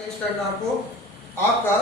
करना आपको आपका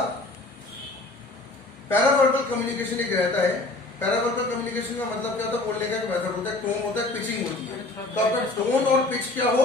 पैरावर्बल कम्युनिकेशन एक रहता है। पैरावर्बल कम्युनिकेशन का मतलब क्या होता है? बोलने का एक मेथड होता है, टोन होता है, पिचिंग होती है। तो आपका टोन और पिच क्या हो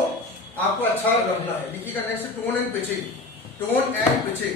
आपको अच्छा रखना है। लिखिएगा next, tone and pitching. Tone and pitching,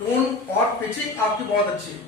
tone और पिचिंग आपकी बहुत अच्छी है।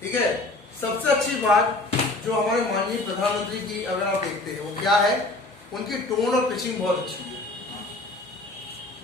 ठीक है। सबसे अच्छी बात जो हमारे माननीय प्रधानमंत्री की अगर आप देखते हैं वो क्या है, उनकी टोन और पिचिंग बहुत अच्छी है।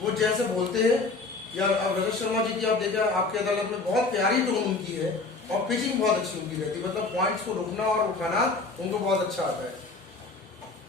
वो जैसे बोलते हैं, या अब रजत शर्मा जी की आप देखें आपके अदालत में, बहुत प्यारी टोन उनकी है और पिचिंग बहुत अच्छी उनकी रहती है। मतलब पॉइंट्स को रोकना और उठाना उनको बहुत अच्छा आता है।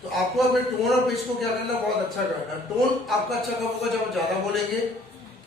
तो आपको अपने टोन और पिच को क्या करना, बहुत अच्छा करना। टोन आपका अच्छा कब होगा? जब आप ज्यादा बोलेंगे।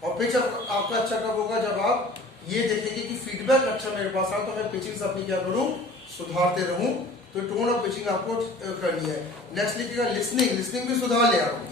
और पिच आपका अच्छा कब होगा? जब आप ये देखेंगे कि फीडबैक अच्छा मेरे पास आ, तो मैं पिचिंग अपनी क्या करूं, सुधारते रहूं। तो टोन और पिचिंग आपको करनी है। नेक्स्ट लिखिएगा लिसनिंग। लिसनिंग भी सुधार ले आपको।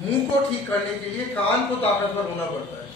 मुंह को ठीक करने के लिए कान को ताकतवर होना पड़ता है,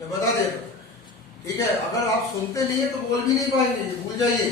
मैं बता दे रहा हूं। ठीक है। अगर आप सुनते नहीं है तो बोल भी नहीं पाएंगे, भूल जाइए।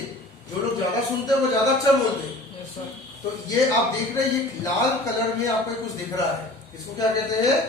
जो लोग ज्यादा सुनते हैं वो ज्यादा अच्छा बोलते हैं। तो ये आप देख रहे हैं, ये लाल कलर में आपको कुछ दिख रहा है, इसको क्या कहते हैं?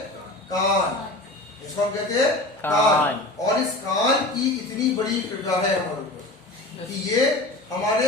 कान। इसको हम कहते हैं कान। और इस कान की इतनी बड़ी कृपा है हमारे ऊपर कि ये हमारे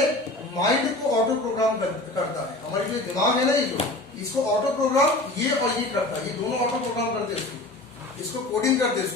माइंड को ऑटो प्रोग्राम करता है। हमारी जो दिमाग है ना, ये जो इसको ऑटो प्रोग्राम ये और ये करता है, ये दोनों ऑटो प्रोग्राम करते हैं इसको कोडिंग करते हैं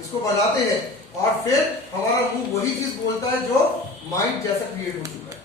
इसको बनाते हैं, और फिर हमारा मुंह वही चीज बोलता है जो माइंड जैसा क्रिएट हो चुका है।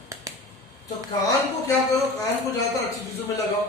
तो कान को क्या करो, कान को ज्यादातर अच्छी चीजों में लगाओ।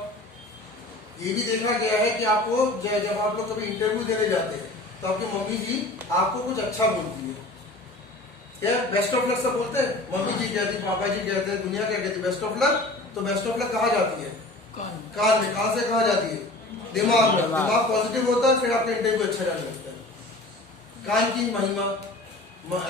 ये भी देखा गया है कि आपको जब आप लोग कभी इंटरव्यू देने जाते हैं तो आपकी मम्मी जी आपको कुछ अच्छा बोलती है, क्या बेस्ट ऑफ लक सब बोलते हैं? मम्मी जी कहती, पापा जी कहते हैं, दुनिया क्या कहती है? Best of luck. तो बेस्ट ऑफ लक कहाँ जाती है? कान में। कहां से कहा जाती है? दिमाग में। दिमाग पॉजिटिव होता है, फिर आपका इंटरव्यू अच्छा जाने लगता है। कान की महिमा,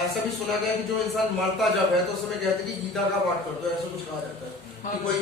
ऐसा भी सुना गया कि जो इंसान मरता जब है तो उस समय कहते हैं कि गीता का पाठ कर दो, ऐसा कुछ कहा जाता है कि कोई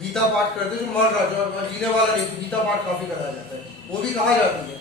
गीता पाठ करते जो मर रहा, जो जीने वाला नहीं, गीता पाठ काफी कराया जाता है, वो भी कहा जाती है।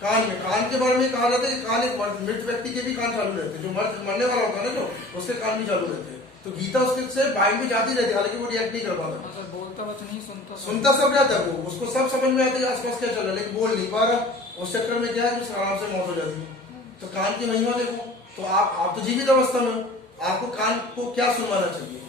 कान में, कान के बारे में कहा जाता है कि कान एक मृत व्यक्ति के भी कान चालू रहते हैं, जो मरने वाला होता है ना, जो उसके कान भी चालू रहते हैं। तो गीता उसके से माइंड में जाती रहती है, हालांकि वो रिएक्ट नहीं कर पाता, बोलता बस नहीं, सुनता सब रहता है। वो उसको सब समझ में आता है आसपास क्या चल रहा है, लेकिन बोल नहीं पा रहा। उस चक्कर में क्या है, कुछ आराम से मौत हो जाती है। तो कान की महिमा देखो। तो आप तो जीवित अवस्था में हो, आपको कान को क्या सुनवाना चाहिए?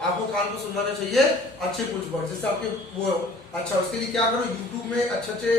आपको कान को सुनवाना चाहिए अच्छे कुछ वर्ड, जैसे आपके वो अच्छा। उसके लिए क्या करो, यूट्यूब में अच्छे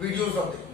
वीडियोस आप देखो।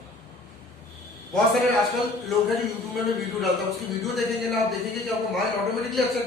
बहुत सारे आजकल लोग हैं जो यूट्यूब में वीडियो डालता है, उसकी वीडियो देखेंगे ना, आप देखेंगे कि आपको माइंड ऑटोमेटिकली अच्छा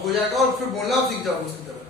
हो जाएगा और फिर बोलना आप सीख जाओगे उसकी तरह।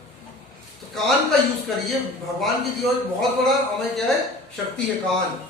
तो कान का यूज करिए, भगवान की दी हुई बहुत बड़ा हमें क्या है, शक्ति है। कान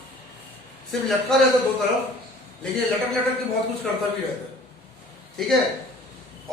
सिर्फ लटका रहता है दो तरफ, लेकिन लटक लटक के बहुत कुछ करता भी रहता है। ठीक है।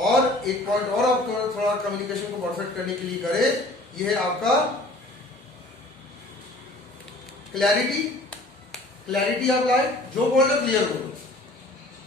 और एक पॉइंट और आप थोड़ा कम्युनिकेशन को परफेक्ट करने के लिए करें, यह है आपका क्लैरिटी। क्लैरिटी आप लाए, जो बोल रहे क्लियर बोलो।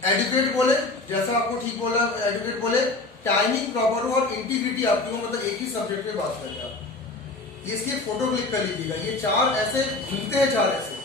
एडुकेट बोले, जैसा आपको ठीक बोला एडुकेट बोले। टाइमिंग प्रॉपर हो और इंटीग्रिटी आपकी हो, मतलब एक ही सब्जेक्ट पे बात करें आप। इसकी एक फोटो क्लिक कर लीजिएगा। ये चार ऐसे घूमते हैं, चार ऐसे।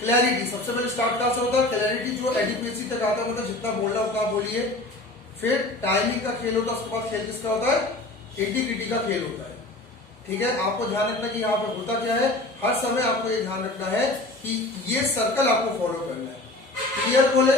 क्लैरिटी सबसे पहले स्टार्ट कहां से होता है? क्लैरिटी जो एडिक्वेसी तक आता है, मतलब जितना बोलना उतना बोलिए। फिर टाइमिंग का खेल होता है, उसके बाद खेल किसका होता है? इंटीग्रिटी का खेल होता है। ठीक है। आपको ध्यान रखना कि यहाँ पे होता क्या है, हर समय आपको ये ध्यान रखना है कि ये सर्कल आपको फॉलो करना है। क्लियर बोले,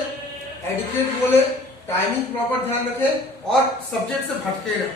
एडुकेट बोले, टाइमिंग प्रॉपर ध्यान रखें, और सब्जेक्ट से भटके ना,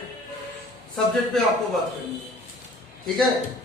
सब्जेक्ट पे आपको बात करनी है। ठीक है।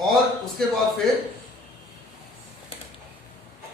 और उसके बाद फिर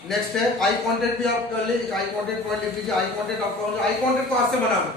नेक्स्ट है आई कांटेक्ट भी आप कर ले। एक आई कांटेक्ट पॉइंट लिख लीजिए। आई कांटेक्ट आपका, आई कांटेक्ट तो आज से बना लो।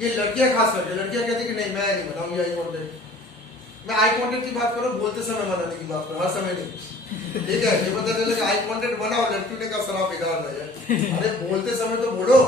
ये लड़कियां खास करके, लड़कियां कहती कि नहीं मैं नहीं बनाऊंगी आई कांटेक्ट। मैं आई कांटेक्ट की बात करूं, बोलते समय बनाने की बात करूं, हर समय नहीं। ठीक है। ये पता चले कि आई कांटेक्ट बनाओ, लड़की ने कहा शराब बेकार है। अरे बोलते समय तो बोलो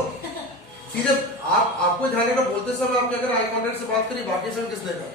सीधे। आपको ध्यान रखना, बोलते समय आपने अगर आई कांटेक्ट से बात करी, बाकी समय किसने कहा?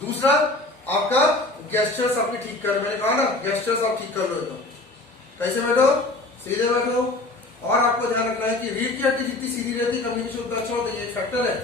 दूसरा आपका गेस्चर्स आपके ठीक कर, मैंने कहा ना गेस्चर्स आप ठीक कर लो एकदम। कैसे बैठो? सीधे बैठो। और आपको ध्यान रखना है कि रीढ़ की हड्डी जितनी सीधी रहती है, कम्युनिकेशन उतना अच्छा होता है। ये फैक्टर है।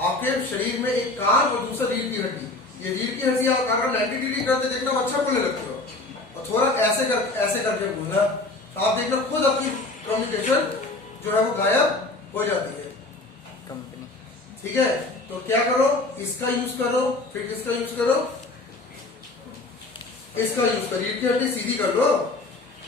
आपके शरीर में एक कान और दूसरा रीढ़ की हड्डी। ये रीढ़ की हड्डी आप अगर 90 डिग्री करते देखना अच्छा बोलने लगते हो, और थोड़ा ऐसे करके बोलना, तो आप देखना खुद अपनी कम्युनिकेशन जो है वो गायब हो जाती है। ठीक है। तो क्या करो, इसका यूज करो, फिर किसका यूज करो? इसका यूज कर, रीढ़ की हड्डी सीधी कर लो,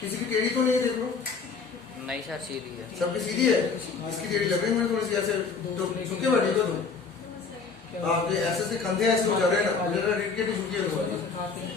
किसी की टेढ़ी तो नहीं, देख लो। नहीं सर सीधी है, सबकी सीधी है, इसकी टेढ़ी लग रही है मुझे थोड़ी सी ऐसे, तो झुके बैठी हो तुम, आपके ऐसे से कंधे ऐसे हो जा रहे हैं ना, मुझे रीढ़ की हड्डी झुकी है तुम्हारी,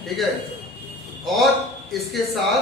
ठीक है। और इसके साथ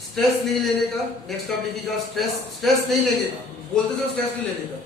स्ट्रेस नहीं लेने का, नेक्स्ट आप देखिएगा, स्ट्रेस नहीं लेंगे, बोलते समय स्ट्रेस नहीं लेने का।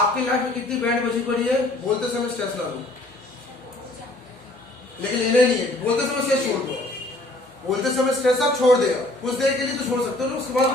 आपकी लाइफ में कितनी बैंड बची पड़ी है, बोलते समय स्ट्रेस ला लो, लेकिन लेना नहीं है, बोलते समय स्ट्रेस छोड़ दो। बोलते समय स्ट्रेस आप छोड़ देगा, कुछ देर के लिए तो छोड़ सकते हो, उसके बाद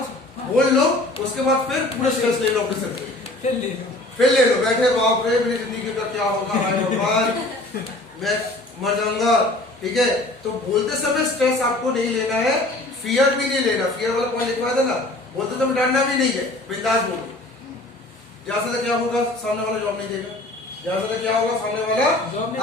बोल लो, उसके बाद फिर पूरा स्ट्रेस ले लो अपने सर पे, फिर ले लो, बैठे बाप रे मेरी जिंदगी का क्या होगा, हाय भगवान मैं मर जाऊंगा, ठीक है। तो बोलते समय स्ट्रेस आपको नहीं लेना है, फियर भी नहीं लेना, फियर वाला पॉइंट लिखवाया था ना, बोलते समय डरना भी नहीं है, बिंदास बोलो। जहां से क्या होगा, सामने वाला जॉब नहीं देगा, जहां से क्या होगा, सामने वाला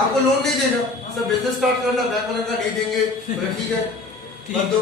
आपको लोन नहीं देगा, सब बिजनेस स्टार्ट करना, बैंक वाले का नहीं देंगे, ठीक है मत दो,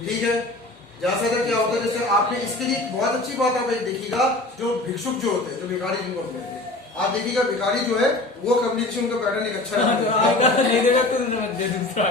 ठीक है। जहां से क्या होता है, जैसे आपने इसके लिए बहुत अच्छी बात आप देखिएगा, जो भिक्षुक जो होते हैं, जो भिखारी जिनको बोलते हैं, आप देखिएगा भिखारी जो है वो कम्युनिकेशन का पैटर्न एक अच्छा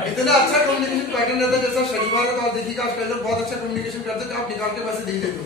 इतना अच्छा कम्युनिकेशन पैटर्न रहता है, जैसा शनिवार है तो आप देखिएगा आजकल लोग बहुत अच्छा कम्युनिकेशन करते हैं, तो आप निकाल के पैसे दे देते हो,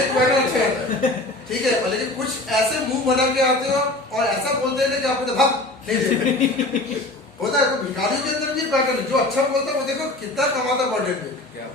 एक पैटर्न अच्छा रहता है, ठीक है। लेकिन कुछ ऐसे मुंह बना के आते हो और ऐसा बोलते हैं कि आपको भाग नहीं देते होता है। तो भिखारियों के अंदर भी पैटर्न, जो अच्छा बोलता है वो देखो कितना कमाता पर डे पे, क्या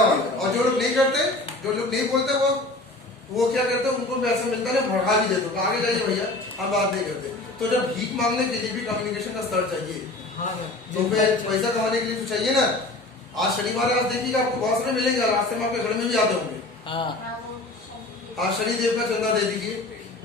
बात है। और जो लोग नहीं करते, जो लोग नहीं बोलते, वो क्या करते हैं, उनको पैसा मिलता है भड़का भी देते, तो आगे जाइए भैया, हम बात नहीं करते। तो जब भीख मांगने के लिए भी कम्युनिकेशन का स्तर चाहिए, तो फिर पैसा कमाने के लिए तो चाहिए ना। आज शनिवार आज देखिएगा आपको बहुत सारे मिलेंगे, रास्ते में आपके घर में भी आते होंगे। आज शनिदेव का चंदा दे दीजिए,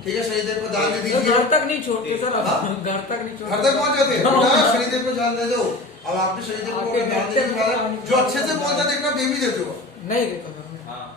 ठीक है, शनिदेव को दान दे दीजिए। घर तक नहीं छोड़ते सर, घर तक नहीं छोड़ते, घर तक पहुंच जाते हैं, शनिदेव को दान दे दो। अब आपने शनिदेव को दान देने के बाद जो अच्छे से बोलता देखना, बेबी देते हो? नहीं देता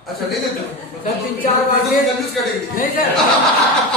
अच्छा नहीं देते सर, 3-4 बार दिए, नहीं सर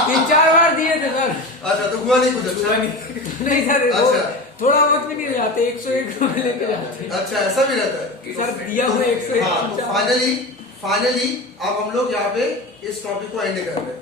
3-4 बार दिए थे सर। अच्छा तो हुआ नहीं कुछ, अच्छा नहीं सर, अच्छा थोड़ा बहुत भी नहीं जाते, 101 रुपए लेके जाते। अच्छा ऐसा भी रहता है सर, दिया हुआ 101। फाइनली अब हम लोग यहाँ पे इस टॉपिक को एंड कर रहे हैं।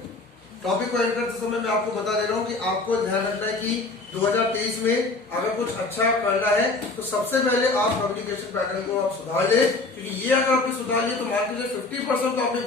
टॉपिक को एंड करते समय मैं आपको बता दे रहा हूँ कि आपको ध्यान रखना है कि 2023 में अगर कुछ अच्छा करना है तो सबसे पहले आप कम्युनिकेशन पैटर्न को आप सुधार ले, क्योंकि ये अगर आपने सुधार लिया तो मान के चलिए 50% तो आपने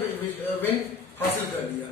विन हासिल कर लिया।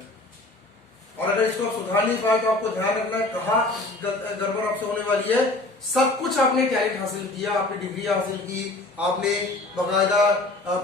और अगर इसको आप सुधार नहीं पाए तो आपको ध्यान रखना है कहाँ गड़बड़ आपसे होने वाली है। सब कुछ आपने टैलेंट हासिल किया, आपने डिग्री हासिल की, आपने बाकायदा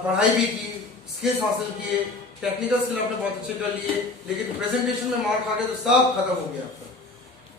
पढ़ाई भी की, स्किल्स हासिल किए, टेक्निकल स्किल आपने बहुत अच्छे कर लिए, लेकिन प्रेजेंटेशन में मार खा गए तो सब खत्म हो गया आपका।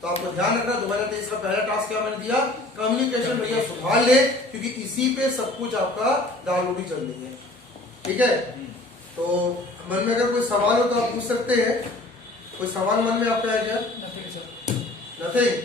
तो आपको ध्यान रखना 2023 का पहला टास्क क्या मैंने दिया, कम्युनिकेशन भैया सुधार ले, क्योंकि इसी पे सब कुछ आपका दाल रोटी चल रही है, ठीक है। तो मन में अगर कोई सवाल हो तो आप पूछ सकते हैं। कोई सवाल मन में आपका है क्या? नथिंग,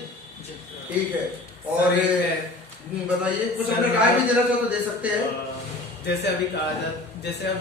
ठीक है। और बताइए कुछ अपने राय भी देना चाहो तो दे सकते हैं। जैसे अभी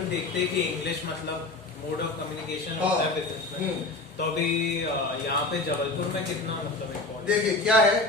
देखते हैं कि इंग्लिश मतलब मोड ऑफ कम्युनिकेशन होता है बिजनेस में, तो अभी यहाँ पे जबलपुर में कितना मतलब इम्पोर्टेंट? देखिए क्या है,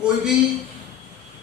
कोई भी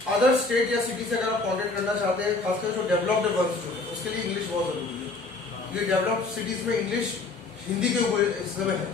अदर स्टेट या सिटी से अगर आप कॉन्टेक्ट करना चाहते हैं, खासकर जो डेवलप्ड वर्ल्ड जो है उसके लिए इंग्लिश बहुत जरूरी है। ये डेवलप्ड सिटीज में इंग्लिश हिंदी के ऊपर इस समय है।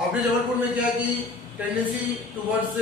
आपने जबलपुर में क्या की टेंडेंसी टूवर्ड्स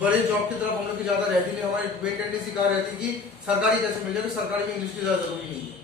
बड़े जॉब की तरफ हम लोग की ज्यादा रहती नहीं, हमारी मेन टेंडेंसी कहाँ रहती कि सरकारी कैसे मिल जाए, सरकारी में इंग्लिश की ज्यादा जरूरी नहीं है,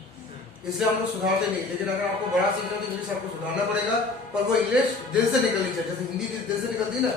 इसलिए हम लोग सुधारते नहीं। लेकिन अगर आपको बड़ा सीखना है तो इंग्लिश आपको सुधारना पड़ेगा, पर वो इंग्लिश दिल से निकलनी चाहिए, जैसे हिंदी दिल से निकलती है ना,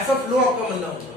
ऐसा फ्लो आपका बनना होगा,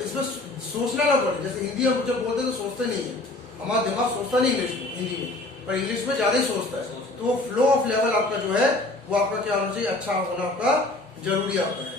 इसमें सोचना ना पड़े। जैसे हिंदी हम जब बोलते हैं तो सोचते नहीं है, हमारा दिमाग सोचता नहीं इंग्लिश में, हिंदी में, पर इंग्लिश में ज्यादा ही सोचता है। तो वो फ्लो ऑफ लेवल आपका जो है वो आपका क्या होना चाहिए, अच्छा होना आपका जरूरी आपका है,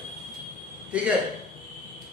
ठीक है।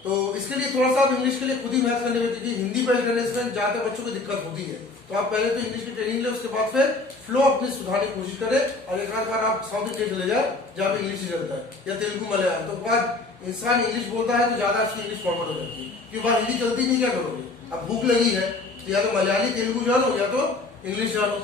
तो इसके लिए थोड़ा सा आप इंग्लिश के लिए खुद ही मेहनत करने में, क्योंकि हिंदी पहले करने से ज्यादा बच्चों को दिक्कत होती है। तो आप पहले तो इंग्लिश की ट्रेनिंग ले, उसके बाद फिर फ्लो अपनी सुधारने की कोशिश करें। और एक आध बार आप साउथ इंडिया चले जाए जहाँ पे इंग्लिश ही चलता है, या तेलुगु मलयालम, तो बाद इंसान इंग्लिश बोलता है तो ज्यादा अच्छी इंग्लिश फॉरवर्ड हो जाती है, क्योंकि बात हिंदी चलती नहीं, क्या करोगे? अब भूख लगी है तो या तो मलयाली तेलुगु जानो या तो इंग्लिश जानो,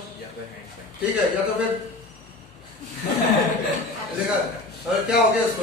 ठीक है, या तो फिर और क्या हो गया उसको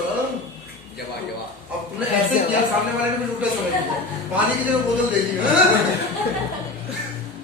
अब तुमने ऐसे किया, सामने वाले ने भी लूटा समझ लिया, पानी की जगह बोतल दे दी।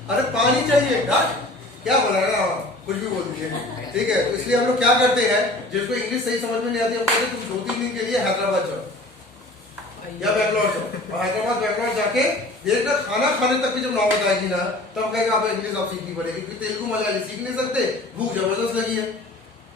अरे पानी चाहिए क्या बोला रहा, कुछ भी बोल दिए, ठीक है। तो इसलिए हम लोग क्या करते हैं, जिसको इंग्लिश सही समझ में नहीं आती, हम कहते तुम 2-3 दिन के लिए हैदराबाद जाओ, या बैंगलोर जाओ, और हैदराबाद बैंगलोर जाके देखना खाना खाने तक की जब नौबत आएगी ना, तब कहेगा आप इंग्लिश आप सीखनी पड़ेगी, क्योंकि तेलुगु मलयाली सीख नहीं सकते, भूख जबरदस्त लगी है,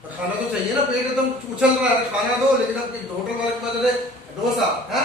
खाना तो चाहिए ना, पेट एकदम उछल रहा है, खाना दो, लेकिन अब होटल वाले के पास अरे डोसा है,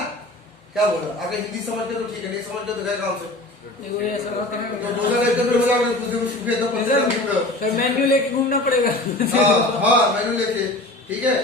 क्या बोला, अगर हिंदी समझ के तो ठीक है, नहीं समझ के तो गए काम से, तो डोसा टाइप का फिर बोला फिर मेन्यू लेके घूमना पड़ेगा। हाँ मेन्यू लेके, ठीक है।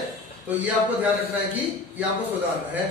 तो ये आपको ध्यान रखना है कि ये आपको सुधारना है।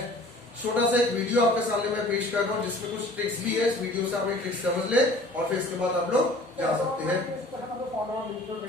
छोटा सा एक वीडियो आपके सामने मैं पेश कर रहा हूँ जिसमें कुछ ट्रिक्स भी है, इस वीडियो से आप एक ट्रिक्स समझ ले और फिर इसके बाद आप लोग जा सकते हैं।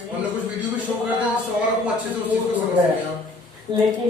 हम लोग कुछ वीडियो भी शो करते हैं जिससे और आपको अच्छे से उस चीज को समझ सकें। लेकिन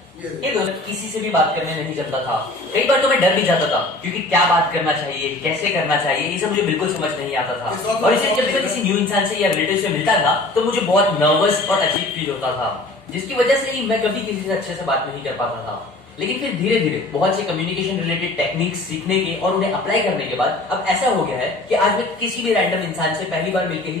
ये दोस्त किसी से भी बात करने नहीं जमता था। कई बार तो मैं डर भी जाता था क्योंकि क्या बात करना चाहिए, कैसे करना चाहिए, ये सब मुझे बिल्कुल समझ नहीं आता था। और इसलिए जब मैं किसी न्यू इंसान से या रिलेटिव से मिलता था तो मुझे बहुत नर्वस और अजीब फील होता था, जिसकी वजह से ही मैं कभी किसी से अच्छे से बात नहीं कर पाता था। लेकिन फिर धीरे धीरे बहुत से कम्युनिकेशन रिलेटेड टेक्निक्स सीखने के और उन्हें अप्लाई करने के बाद अब ऐसा हो गया है कि आज मैं किसी भी रैंडम इंसान से पहली बार मिलकर ही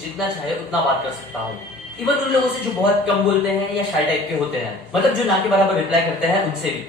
जितना चाहे उतना बात कर सकता हूँ। इवन उन लोगों से जो बहुत कम बोलते हैं या शाय टाइप के होते हैं, मतलब जो ना के बराबर रिप्लाई करते हैं, उनसे भी।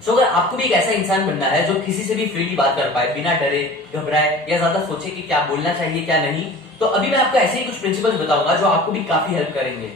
सो अगर आपको भी एक ऐसा इंसान बनना है जो किसी से भी फ्रीली बात कर पाए, बिना डरे, घबराए या ज्यादा सोचे कि क्या बोलना चाहिए क्या नहीं, तो अभी मैं आपको ऐसे ही कुछ प्रिंसिपल्स बताऊंगा जो आपको भी काफी हेल्प करेंगे।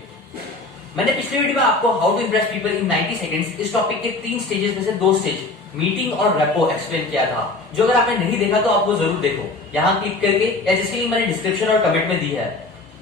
मैंने पिछले वीडियो में आपको how to impress people in 90 seconds इस टॉपिक के 3 स्टेजेस में से 2 स्टेज, मीटिंग और रेपो, एक्सप्लेन किया था, जो अगर आपने नहीं देखा तो आप वो जरूर देखो, यहाँ क्लिक करके, या जिसके लिंक मैंने डिस्क्रिप्शन और कमेंट में दी है।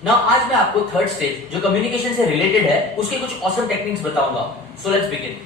नाउ आज मैं आपको थर्ड स्टेज जो कम्युनिकेशन से रिलेटेड है उसके कुछ ऑसम टेक्निक्स बताऊंगा। So let's begin.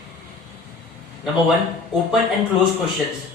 Number 1, open and close questions.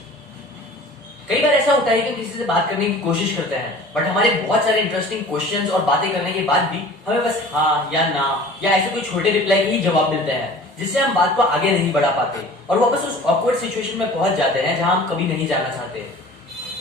कई बार ऐसा होता है कि किसी से बात करने की कोशिश करते हैं बट हमारे बहुत सारे इंटरेस्टिंग क्वेश्चंस और बातें करने के बाद भी हमें बस हाँ या ना या ऐसे कोई छोटे रिप्लाई के ही जवाब मिलते हैं, जिससे हम बात को आगे नहीं बढ़ा पाते और वापस उस ऑकवर्ड सिचुएशन में पहुंच जाते हैं जहां हम कभी नहीं जाना चाहते।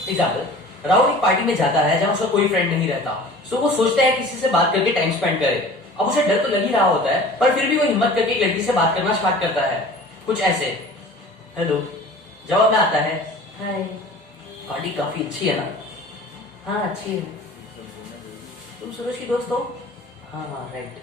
एग्जाम्पल, राहुल एक पार्टी में जाता है जहां उसका कोई फ्रेंड नहीं रहता, सो वो सोचता है किसी से बात करके टाइम स्पेंड करे। अब उसे डर तो लग ही रहा होता है पर फिर भी वो हिम्मत करके एक लड़की से बात करना स्टार्ट करता है, कुछ ऐसे, हेलो। जवाब में आता है, हाय, गाड़ी काफी अच्छी है ना? हाँ अच्छी है। तुम सूरज की दोस्त हो? हाँ हाँ राइट।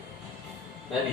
मैं भी।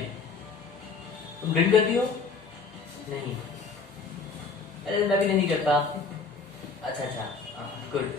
तुम ड्रिंक करती हो? नहीं। अरे मैं भी नहीं करता। अच्छा अच्छा, गुड।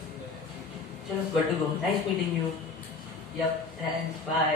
चलो good to go, nice meeting you. Yep thanks, bye.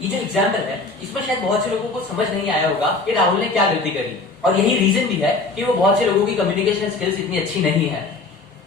ये जो एग्जाम्पल है इसमें शायद बहुत से लोगों को समझ नहीं आया होगा कि राहुल ने क्या गलती करी, और यही रीजन भी है कि वो बहुत से लोगों की कम्युनिकेशन स्किल्स इतनी अच्छी नहीं है।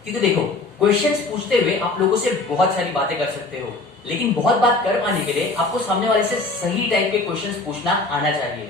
क्योंकि देखो, क्वेश्चंस पूछते हुए आप लोगों से बहुत सारी बातें कर सकते हो, लेकिन बहुत बात कर पाने के लिए आपको सामने वाले से सही टाइप के क्वेश्चंस पूछना आना चाहिए।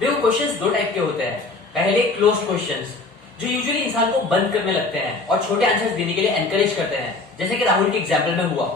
देखो, क्वेश्चंस 2 टाइप के होते हैं। पहले क्लोज क्वेश्चंस, जो यूजुअली इंसान को बंद करने लगते हैं और छोटे आंसर्स देने के लिए एनकरेज करते हैं, जैसे कि राहुल के एग्जाम्पल में हुआ।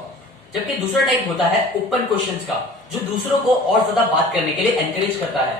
जबकि दूसरा टाइप होता है ओपन क्वेश्चंस का, जो दूसरों को और ज्यादा बात करने के लिए एनकरेज करता है।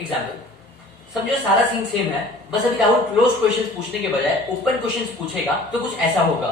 एग्जाम्पल, समझो सारा सीन सेम है, बस अभी राहुल क्लोज क्वेश्चंस पूछने के बजाय ओपन क्वेश्चंस पूछेगा तो कुछ ऐसा होगा,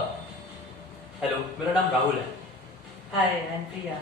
हेलो मेरा नाम राहुल है। हाय आई एम प्रिया।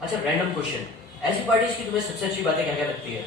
अच्छा, रैंडम क्वेश्चन, ऐसी पार्टीज की तुम्हें सबसे अच्छी बातें क्या क्या लगती है?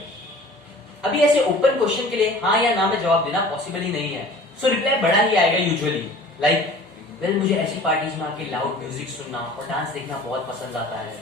अभी ऐसे ओपन क्वेश्चन के लिए हाँ या ना में जवाब देना पॉसिबल ही नहीं है, सो रिप्लाई बड़ा ही आएगा यूजुअली, लाइक वेल मुझे ऐसी पार्टीज में आके लाउड म्यूजिक सुनना और डांस देखना बहुत पसंद आता है,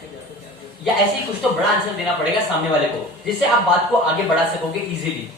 या ऐसे ही कुछ तो बड़ा आंसर देना पड़ेगा सामने वाले को, जिससे आप बात को आगे बढ़ा सकोगे इजीली।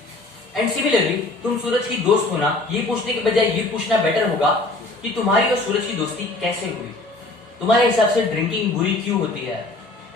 एंड सिमिलरली, तुम सूरज की दोस्त होना ये पूछने के बजाय ये पूछना बेटर होगा कि तुम्हारी और सूरज की दोस्ती कैसे हुई, तुम्हारे हिसाब से ड्रिंकिंग बुरी क्यों होती है,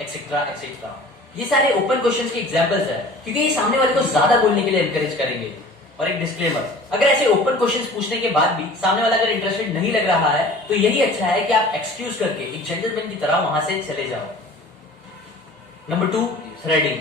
एक्सेट्रा एक्सेट्रा। ये सारे ओपन क्वेश्चंस के एग्जांपल्स है, क्योंकि ये सामने वाले को ज्यादा बोलने के लिए एनकरेज करेंगे। और एक डिस्क्लेमर, अगर ऐसे ओपन क्वेश्चंस पूछने के बाद भी सामने वाला अगर इंटरेस्टेड नहीं लग रहा है तो यही अच्छा है कि आप एक्सक्यूज करके एक जेंटलमैन की तरह वहां से चले जाओ। Number 2, threading.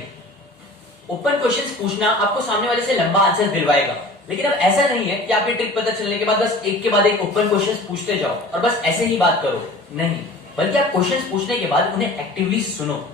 ओपन क्वेश्चंस पूछना आपको सामने वाले से लंबा आंसर दिलवाएगा, लेकिन अब ऐसा नहीं है कि आप ये ट्रिक पता चलने के बाद बस एक के बाद एक ओपन क्वेश्चंस पूछते जाओ और बस ऐसे ही बात करो, नहीं, बल्कि आप क्वेश्चंस पूछने के बाद उन्हें एक्टिवली सुनो।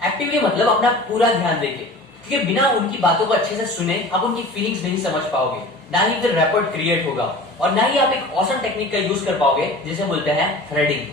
एक्टिवली मतलब अपना पूरा ध्यान देके, क्योंकि बिना उनकी बातों को अच्छे से सुने आप उनकी फीलिंग्स नहीं समझ पाओगे, ना ही फिर रैपो क्रिएट होगा, और ना ही आप एक ऑसम टेक्निक का यूज कर पाओगे जिसे बोलते हैं थ्रेडिंग।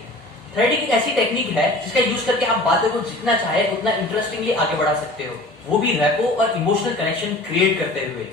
थ्रेडिंग एक ऐसी टेक्निक है जिसका यूज करके आप बातों को जितना चाहे उतना इंटरेस्टिंगली आगे बढ़ा सकते हो, वो भी रैपो और इमोशनल कनेक्शन क्रिएट करते हुए।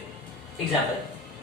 एग्जाम्पल,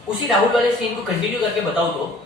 उसी राहुल वाले सीन को कंटिन्यू करके बताऊं तो,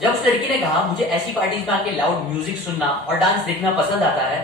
जब उस लड़की ने कहा मुझे ऐसी पार्टीज में आके लाउड म्यूजिक सुनना और डांस देखना पसंद आता है,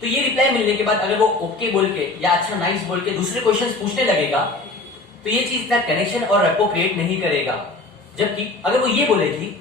तो ये रिप्लाई मिलने के बाद अगर वो ओके बोल के या अच्छा नाइस बोल के दूसरे क्वेश्चंस पूछने लगेगा तो ये चीज इतना कनेक्शन और रेपो क्रिएट नहीं करेगा। जबकि अगर वो ये बोलेगी,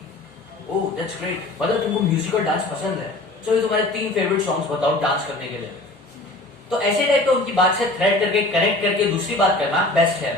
ओह दैट्स ग्रेट, मतलब तुमको म्यूजिक और डांस पसंद है, चलो तुम्हारे 3 फेवरेट सॉन्ग्स बताओ डांस करने के लिए। तो ऐसे टाइप तो उनकी बात से थ्रेड करके कनेक्ट करके दूसरी बात करना बेस्ट है,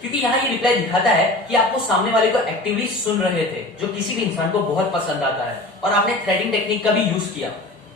क्योंकि यहाँ ये रिप्लाई दिखाता है कि आप वो सामने वाले को एक्टिवली सुन रहे थे, जो किसी भी इंसान को बहुत पसंद आता है, और आपने थ्रेडिंग टेक्निक का भी यूज किया।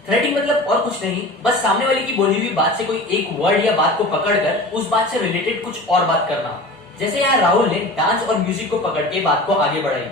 थ्रेडिंग मतलब और कुछ नहीं, बस सामने वाले की बोली हुई बात से कोई एक वर्ड या बात को पकड़कर उस बात से रिलेटेड कुछ और बात करना। जैसे यहाँ राहुल ने डांस और म्यूजिक को पकड़ के बात को आगे बढ़ाई।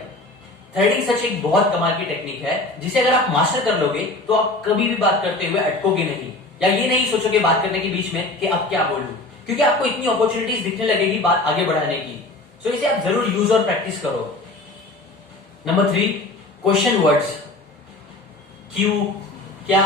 थ्रेडिंग सच एक बहुत कमाल की टेक्निक है, जिसे अगर आप मास्टर कर लोगे तो आप कभी भी बात करते हुए अटकोगे नहीं, या ये नहीं सोचोगे बात करने के बीच में कि अब क्या बोलूं, क्योंकि आपको इतनी अपॉर्चुनिटीज दिखने लगेगी बात आगे बढ़ाने की। सो इसे आप जरूर यूज और प्रैक्टिस करो। Number 3, question words. क्यों, क्या,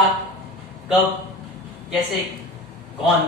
कब, कैसे, कौन,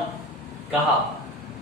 कहा,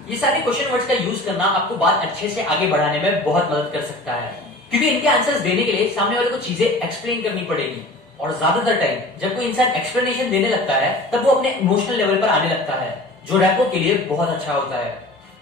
ये सारे क्वेश्चन वर्ड्स का यूज करना आपको बात अच्छे से आगे बढ़ाने में बहुत मदद कर सकता है, क्योंकि इनके आंसर्स देने के लिए सामने वाले को चीजें एक्सप्लेन करनी पड़ेगी। और ज्यादातर टाइम जब कोई इंसान एक्सप्लेनेशन देने लगता है तब वो अपने इमोशनल लेवल पर आने लगता है, जो रैपो के लिए बहुत अच्छा होता है।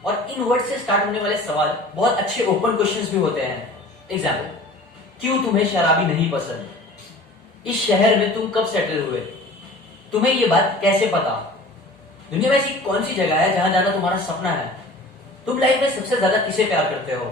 और इन वर्ड से स्टार्ट होने वाले सवाल बहुत अच्छे ओपन क्वेश्चंस भी होते हैं। एग्जाम्पल, क्यों तुम्हें शराबी नहीं पसंद? इस शहर में तुम कब सेटल हुए? तुम्हें ये बात कैसे पता? दुनिया में ऐसी कौन सी जगह है जहां जाना तुम्हारा सपना है? तुम लाइफ में सबसे ज्यादा किसे प्यार करते हो?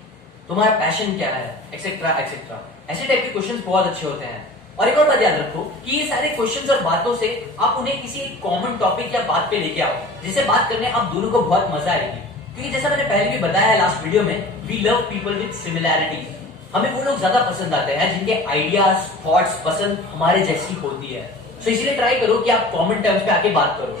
तुम्हारा पैशन क्या है? Etcetera etcetera. ऐसे टाइप के क्वेश्चंस बहुत अच्छे होते हैं। और एक और बात याद रखो कि ये सारे क्वेश्चंस और बातों से आप उन्हें किसी एक कॉमन टॉपिक या बात पे लेके आओ, जिसे बात करने आप दोनों को बहुत मजा आएगी। क्योंकि जैसा मैंने पहले भी बताया लास्ट वीडियो में, we love people with similarities. हमें वो लोग ज्यादा पसंद आते हैं जिनके आइडियाज, थॉट्स, पसंद हमारे जैसी होती है। तो इसलिए ट्राई करो कि आप कॉमन टर्म्स पे आके बात करो।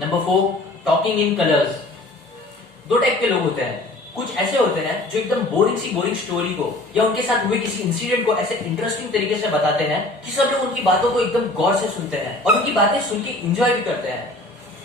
Number 4, talking in colours. 2 type के लोग होते हैं। कुछ ऐसे होते हैं जो एकदम बोरिंग स्टोरी को या उनके साथ हुए किसी इंसिडेंट को ऐसे इंटरेस्टिंग तरीके से बताते हैं कि सब लोग उनकी बातों को एकदम गौर से सुनते हैं और उनकी बातें सुन के एंजॉय भी करते हैं।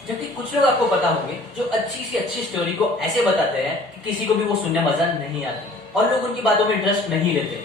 जबकि कुछ लोग आपको पता होंगे जो अच्छी सी अच्छी स्टोरी को ऐसे बताते हैं कि किसी को भी वो सुनने मजा नहीं आती और लोग उनकी बातों में इंटरेस्ट नहीं लेते।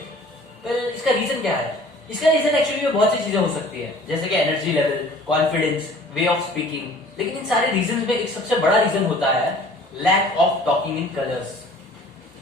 इसका रीजन क्या है? इसका रीजन एक्चुअली में बहुत सी चीजें हो सकती है, जैसे कि energy level, confidence, way of speaking. लेकिन इन सारे रीजन में एक सबसे बड़ा रीजन होता है lack of talking in colours.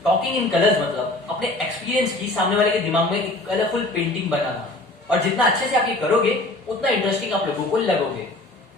Talking in colours मतलब अपने एक्सपीरियंस की सामने वाले के दिमाग में एक कलरफुल पेंटिंग बनाना, और जितना अच्छे से आप ये करोगे उतना इंटरेस्टिंग आप लोगों को लगोगे।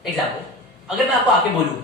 एग्जाम्पल, अगर मैं आपको आके बोलूं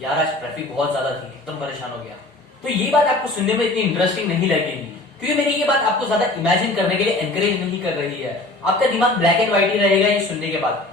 यार आज ट्रैफिक बहुत ज्यादा थी, एकदम परेशान हो गया, तो ये बात आपको सुनने में इतनी इंटरेस्टिंग नहीं लगेगी, क्योंकि मेरी ये बात आपको ज्यादा इमेजिन करने के लिए एनकरेज नहीं कर रही है। आपका दिमाग ब्लैक एंड व्हाइट ही रहेगा ये सुनने के बाद।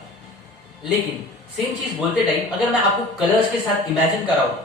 लेकिन सेम चीज बोलते टाइम अगर मैं आपको कलर्स के साथ इमेजिन कराऊं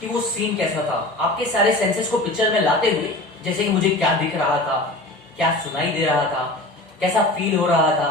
कि वो सीन कैसा था, आपके सारे सेंसेस को पिक्चर में लाते हुए, जैसे कि मुझे क्या दिख रहा था, क्या सुनाई दे रहा था, कैसा फील हो रहा था,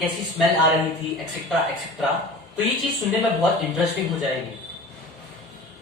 कैसी स्मेल आ रही थी, एक्सेट्रा एक्सेट्रा, तो ये चीज सुनने में बहुत इंटरेस्टिंग हो जाएगी।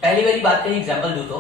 पहली वाली बात का ही एग्जांपल दूं तो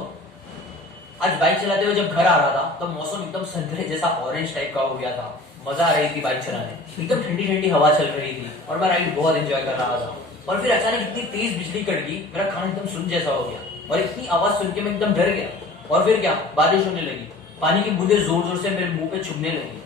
आज बाइक चलाते हुए जब घर आ रहा था तब मौसम एकदम संतरे जैसा ऑरेंज टाइप का हो गया था, मजा आ रही थी बाइक चलाने, एकदम ठंडी ठंडी हवा चल रही थी और मैं राइड बहुत एंजॉय कर रहा था। और फिर अचानक इतनी तेज बिजली कट गई, मेरा कान एकदम सुन जैसा हो गया और इतनी आवाज सुन के मैं एकदम डर गया। और फिर क्या, बारिश होने लगी, पानी की बूंदें जोर जोर से मेरे मुंह पे चुभने लगी।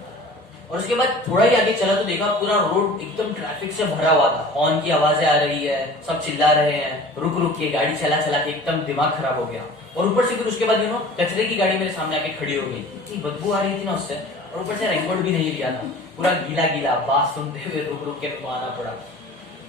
और उसके बाद थोड़ा ही आगे चला तो देखा पूरा रोड एकदम ट्रैफिक से भरा हुआ था, हॉर्न की आवाजें आ रही है, सब चिल्ला रहे हैं, रुक रुक के गाड़ी चला चला के एकदम दिमाग खराब हो गया। और ऊपर से फिर उसके बाद कचरे की गाड़ी मेरे सामने आके खड़ी हो गई, इतनी बदबू आ रही थी ना उससे, और ऊपर से रेनकोट भी नहीं लिया था, पूरा गीला गीला, बात सुनते हुए रुक रुक के आना पड़ा।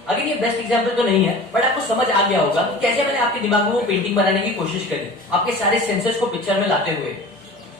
अगर ये बेस्ट एग्जांपल तो नहीं है, बट आपको समझ आ गया होगा कि कैसे मैंने आपके दिमाग में वो पेंटिंग बनाने की कोशिश करी, आपके सारे सेंसेस को पिक्चर में लाते हुए।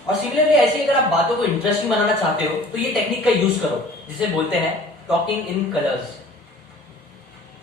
और सिमिलरली ऐसे अगर आप बातों को इंटरेस्टिंग बनाना चाहते हो तो ये टेक्निक का यूज करो, जिसे बोलते हैं टॉकिंग इन कलर्स।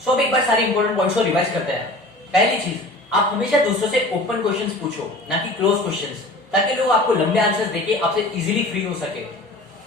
सो अब एक बार सारे इंपॉर्टेंट पॉइंट्स को रिवाइज करते हैं। पहली चीज, आप हमेशा दूसरों से ओपन क्वेश्चंस पूछो, ना कि क्लोज क्वेश्चंस, ताकि लोग आपको लंबे आंसर्स देके आपसे इजीली फ्री हो सके।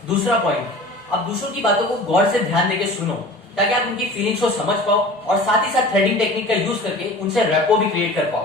दूसरा पॉइंट, आप दूसरों की बातों को गौर से ध्यान देके सुनो, ताकि आप उनकी फीलिंग्स को समझ पाओ और साथ ही साथ थ्रेडिंग टेक्निक का यूज करके उनसे रैपो भी क्रिएट कर पाओ।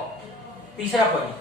तीसरा पॉइंट,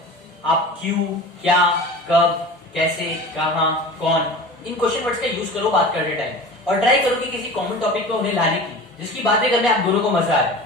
आप क्यों, क्या, कब, कैसे, कहां, कौन, इन क्वेश्चन वर्ड्स का यूज करो बात करते टाइम, और ट्राई करो कि किसी कॉमन टॉपिक पे उन्हें लाने की, जिसकी बातें करने आप दोनों को मजा आए।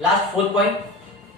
Last 4th point,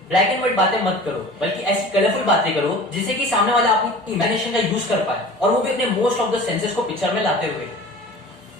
black and white बातें मत करो, बल्कि ऐसी कलरफुल बातें करो जिससे कि सामने वाला अपनी इमेजिनेशन का यूज कर पाए, और वो भी अपने मोस्ट ऑफ द सेंसेस को पिक्चर में लाते हुए।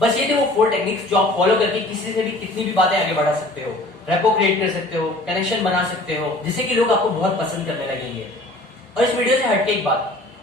बस ये थे वो 4 टेक्निक्स जो आप फॉलो करके किसी से भी कितनी भी बातें आगे बढ़ा सकते हो, रैपो क्रिएट कर सकते हो, कनेक्शन बना सकते हो, जिससे कि लोग आपको बहुत पसंद करने लगेंगे। और इस वीडियो से हटके एक बात,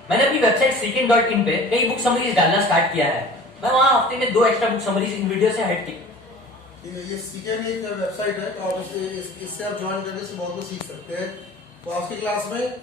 मैंने अपनी वेबसाइट seeking.in पे कई बुक समरीज डालना स्टार्ट किया है। मैं वहां हफ्ते में 2 एक्स्ट्रा बुक समरीज इन वीडियो से हटके। ये सीके में एक वेबसाइट है, तो आप इससे आप ज्वाइन करके बहुत कुछ सीख सकते हैं। तो आज की क्लास में